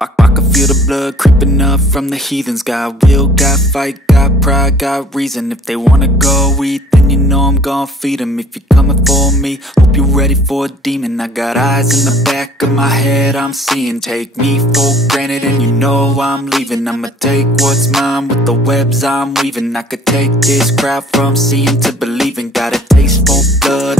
I can feel the blood creeping up from the heathens. Got will, got fight, got pride, got reason. If they wanna go eat, then you know I'm gon' feed them. If you're coming for me, hope you're ready for a demon. I got eyes in the back of my head, I'm seeing. Take me for granted and you know I'm leaving. I'ma take what's mine with the webs I'm weaving. I could take this crowd from seeing to believing. Got a taste for blood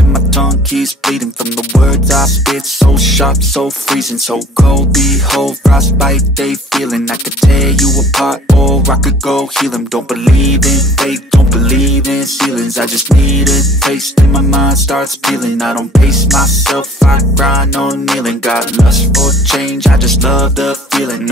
and my tongue keeps bleeding from the words I spit. So sharp, so freezing, so cold. Behold, frostbite they feeling. I could tear you apart or I could go heal them. Don't believe in fate, don't believe in ceilings. I just need a taste and my mind starts peeling. I don't pace myself, I grind on kneeling. Got lust for change, I just love the feeling.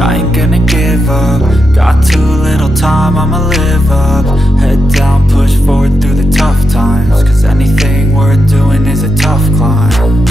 I ain't gonna give up. Got too little time, I'ma live up. Head down, push forward through the tough times. Cause anything worth doing is a tough climb.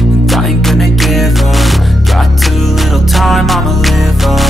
And I ain't gonna give up. Got too little time, I'ma live up.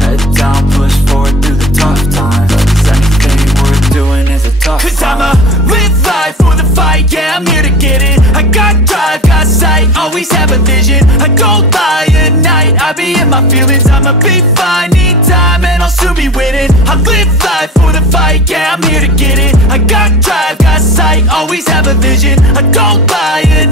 Head down, push forward through the tough times. Cause anything worth doing is a tough climb. Cause I'ma live life for the fight, yeah, I'm here to get it. I got drive, got sight, always have a vision. I don't lie at night, I be in my feelings. I'ma be fine, need time and I'll soon be winning. I live life for the fight, yeah, I'm here to get it. I got drive, got sight, always have a vision. I don't lie at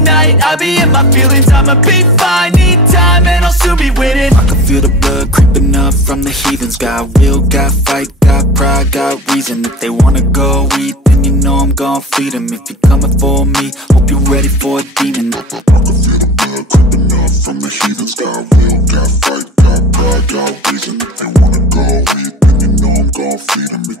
night, I be in my feelings. I'ma be fine, need time and I'll soon be winning. I can feel the blood creeping up from the heathens. Got will, got fight, got pride, got reason. If they wanna go eat, then you know I'm gon' feed them. If you're coming for me, hope you're ready for a demon. I can feel the blood creeping up from the heathens. Got will, got fight, got pride, got reason. If they wanna go eat, then you know I'm gon' feed them. If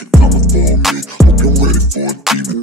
you're coming for me, hope you're ready for a demon.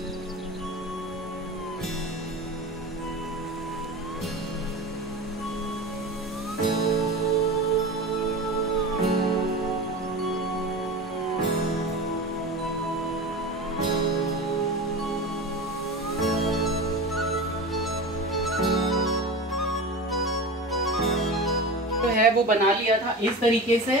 है वो बना लिया था इस तरीके से।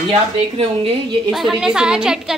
ये आप देख रहे होंगे, ये इस तरीके से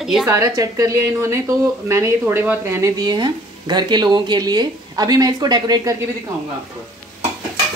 ये सारा चट कर लिया इन्होंने। तो मैंने ये थोड़े बहुत रहने दिए हैं घर के लोगों के लिए। अभी मैं इसको डेकोरेट करके भी दिखाऊंगा आपको।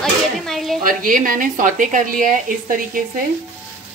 और ये भी हमारे लिए। और ये मैंने सौते कर लिया है इस तरीके से।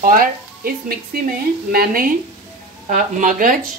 और इस मिक्सी में मैंने मगज,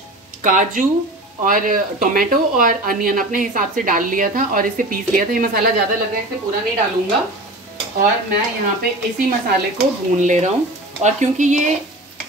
काजू और टोमेटो और अनियन अपने हिसाब से डाल लिया था और इसे पीस लिया था। ये मसाला ज़्यादा लग रहा है, इसे पूरा नहीं डालूंगा। और मैं यहाँ पे इसी मसाले को भून ले रहा हूँ। और क्योंकि ये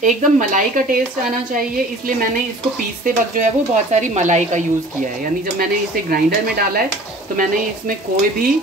एकदम मलाई का टेस्ट आना चाहिए, इसलिए मैंने इसको पीसते वक्त जो है वो बहुत सारी मलाई का यूज़ किया है। यानी जब मैंने इसे ग्राइंडर में डाला है तो मैंने इसमें कोई भी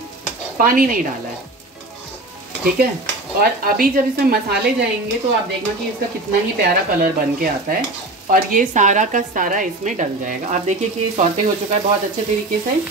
पानी नहीं डाला है, ठीक है। और अभी जब इसमें मसाले जाएंगे तो आप देखना कि इसका कितना ही प्यारा कलर बन के आता है और ये सारा का सारा इसमें डल जाएगा। आप देखिए कि सौते हो चुका है बहुत अच्छे तरीके से।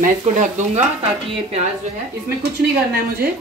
मैं इसको ढक दूंगा ताकि ये प्याज जो है, इसमें कुछ नहीं करना है मुझे।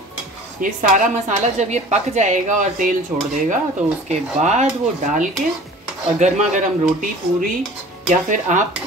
ये सारा मसाला जब ये पक जाएगा और तेल छोड़ देगा तो उसके बाद वो डाल के और गर्मा गर्म रोटी, पूरी या फिर आप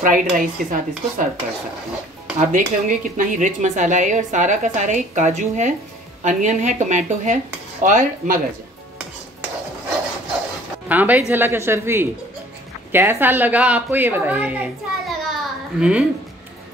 फ्राइड राइस के साथ इसको सर्व कर सकते हैं। आप देख रहे होंगे कितना ही रिच मसाला है और सारा का सारा ही काजू है, अनियन है, टोमेटो है और मगज है। हाँ भाई झलक अशरफी, कैसा लगा आपको ये बताइए। अच्छा लगा।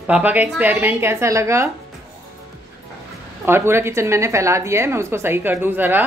पापा का एक्सपेरिमेंट कैसा लगा। और पूरा किचन मैंने फैला दिया है, मैं उसको सही कर दूं जरा।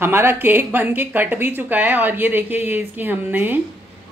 हमारा केक बन के कट भी चुका है और ये देखिए ये इसकी हमने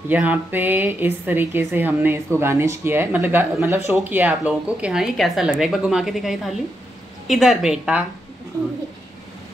यहाँ पे इस तरीके से हमने इसको गार्निश किया है, मतलब शो किया है आप लोगों को कि हाँ ये कैसा लग रहा है। एक बार घुमा के दिखाई थाली, इधर बेटा।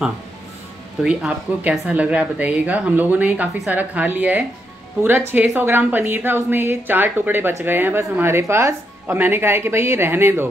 हाँ तो ये आपको कैसा लग रहा है बताइएगा। हम लोगों ने काफ़ी सारा खा लिया है। पूरा 600 ग्राम पनीर था, उसमें ये 4 टुकड़े बच गए हैं बस हमारे पास। और मैंने कहा है कि भाई ये रहने दो,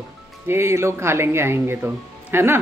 ये लोग खा लेंगे आएंगे तो, है ना।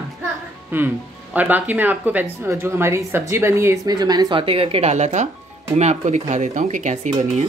और बाकी मैं आपको वेज जो हमारी सब्जी बनी है इसमें जो मैंने सौते करके डाला था वो मैं आपको दिखा देता हूँ कि कैसी बनी है।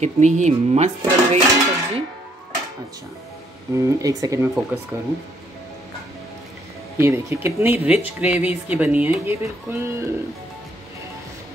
कितनी ही मस्त बन गई है सब्जी। अच्छा एक सेकंड में फोकस करूँ। ये देखिए कितनी रिच ग्रेवी इसकी बनी है। ये बिल्कुल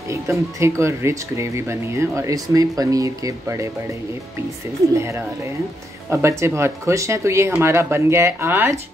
एकदम थिक और रिच ग्रेवी बनी है और इसमें पनीर के बड़े बड़े ये पीसेस लहरा रहे हैं और बच्चे बहुत खुश हैं। तो ये हमारा बन गया है आज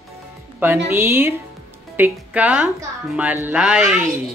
पनीर टिक्का मलाई,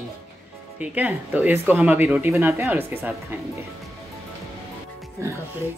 ठीक है। तो इसको हम अभी रोटी बनाते हैं और उसके साथ खाएंगे।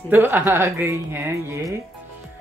तो आ गई हैं ये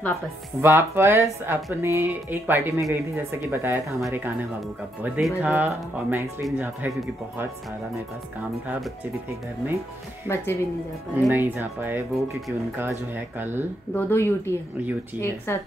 वापस अपने एक पार्टी में गई थी, जैसे कि बताया था हमारे कान्हा बाबू का बर्थडे था और मैं इसलिए नहीं जा पाया क्योंकि बहुत सारा मेरे पास काम था। बच्चे भी थे घर में, बच्चे भी नहीं जा पाए वो क्योंकि उनका जो है कल 2 यूटी है एक साथ।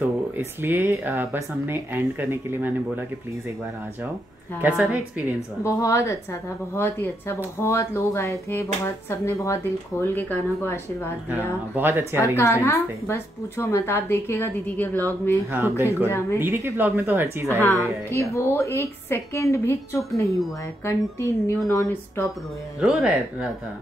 तो इसलिए बस हमने एंड करने के लिए मैंने बोला कि प्लीज एक बार आ जाओ। हाँ। कैसा रहा एक्सपीरियंस? बहुत अच्छा था, बहुत ही अच्छा। बहुत लोग आए थे, बहुत सबने बहुत दिल खोल के कान्हा को आशीर्वाद दिया। हाँ, बहुत अच्छे और कान्हा बस पूछो मत, आप देखिएगा दीदी के व्लॉग में। हाँ, में दीदी के व्लॉग में तो हर चीज आएगा। हाँ, कि वो एक सेकंड भी चुप नहीं हुआ है, कंटिन्यू नॉन स्टॉप रो रहा था।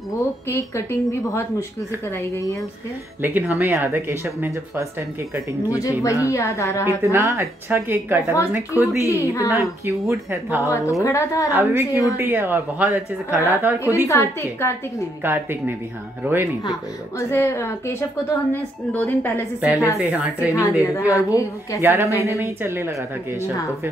वो केक कटिंग भी बहुत मुश्किल से कराई गई है उसके। लेकिन हमें याद है केशव ने जब फर्स्ट टाइम केक कटिंग की मुझे वही याद आ रहा था। इतना अच्छा केक काटा उसने खुद ही, इतना क्यूट था वो, तो खड़ा था अभी भी क्यूट ही है और बहुत अच्छे से खड़ा था और खुद ही कार्तिक ने भी हाँ रोए नहीं थे कोई। उसे केशव को तो हमने 2 दिन पहले से ट्रेनिंग दे दी थी और वो 11 महीने में ही चलने लगा था केशव। तो फिर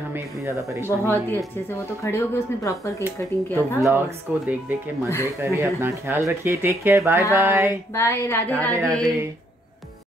हमें इतनी ज्यादा परेशानी बहुत ही अच्छे से वो तो खड़े हो गए, उसने प्रॉपर केक कटिंग किया था। तो व्लॉग्स को देख के मजे करिए, अपना ख्याल रखिए, take care, bye bye, Radhe Radhe.